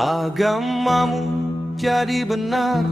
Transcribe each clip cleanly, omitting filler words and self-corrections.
Agamamu jadi benar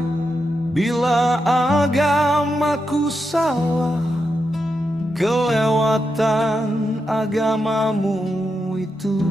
bila agamaku salah. Kelewatan agamamu itu.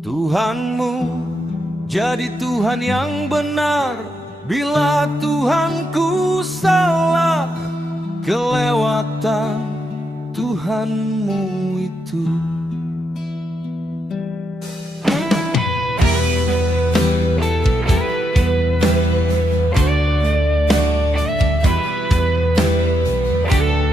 Tuhanmu jadi Tuhan yang benar bila Tuhanku salah. Kelewatan Tuhanmu itu.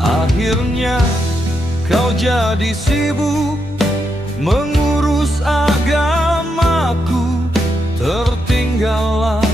Akhirnya kau jadi sibuk mengurus agamaku. Tertinggallah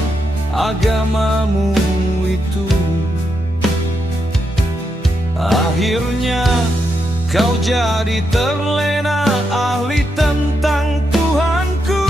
agamamu itu. Akhirnya kau jadi terlena ahli tentang Tuhanku.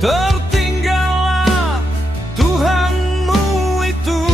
Tertinggallah Tuhanmu itu.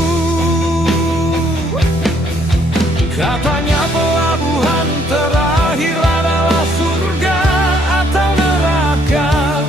Katanya pelabuhan terakhir adalah surga atau neraka.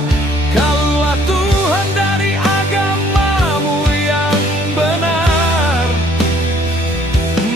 Kalaulah Tuhan dari agamamu yang benar,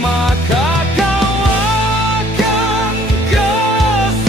maka kau akan ke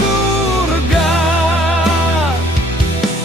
surga.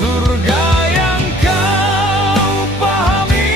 Surga yang kau pahami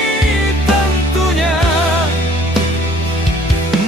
tentunya.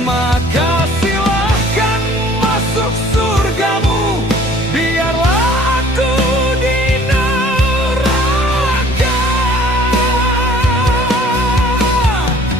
Maka silahkan masuk surgamu, biarlah aku di neraka.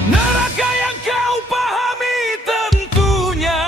Neraka yang kau pahami tentunya.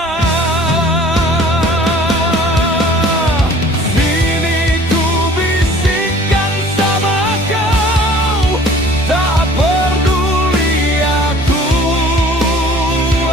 Sini ku bisikkan sama kau, tak peduli aku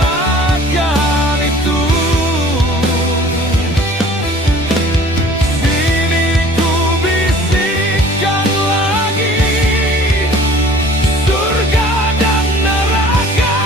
akan itu. Sini ku bisikkan lagi, surga dan neraka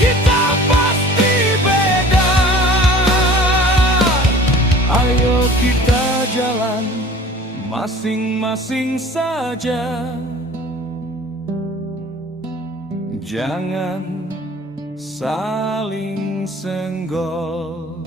kita pasti beda. Ayo kita jalan masing-masing saja. Jangan saling senggol.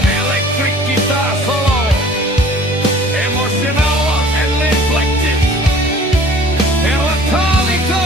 Elektrik kita slow, emotional and neglected. Electronico.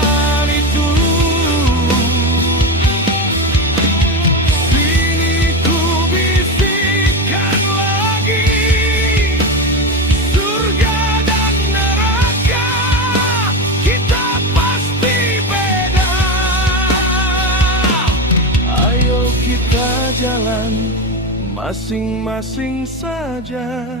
masing-masing saja.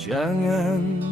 Jangan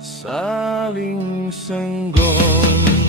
saling senggol.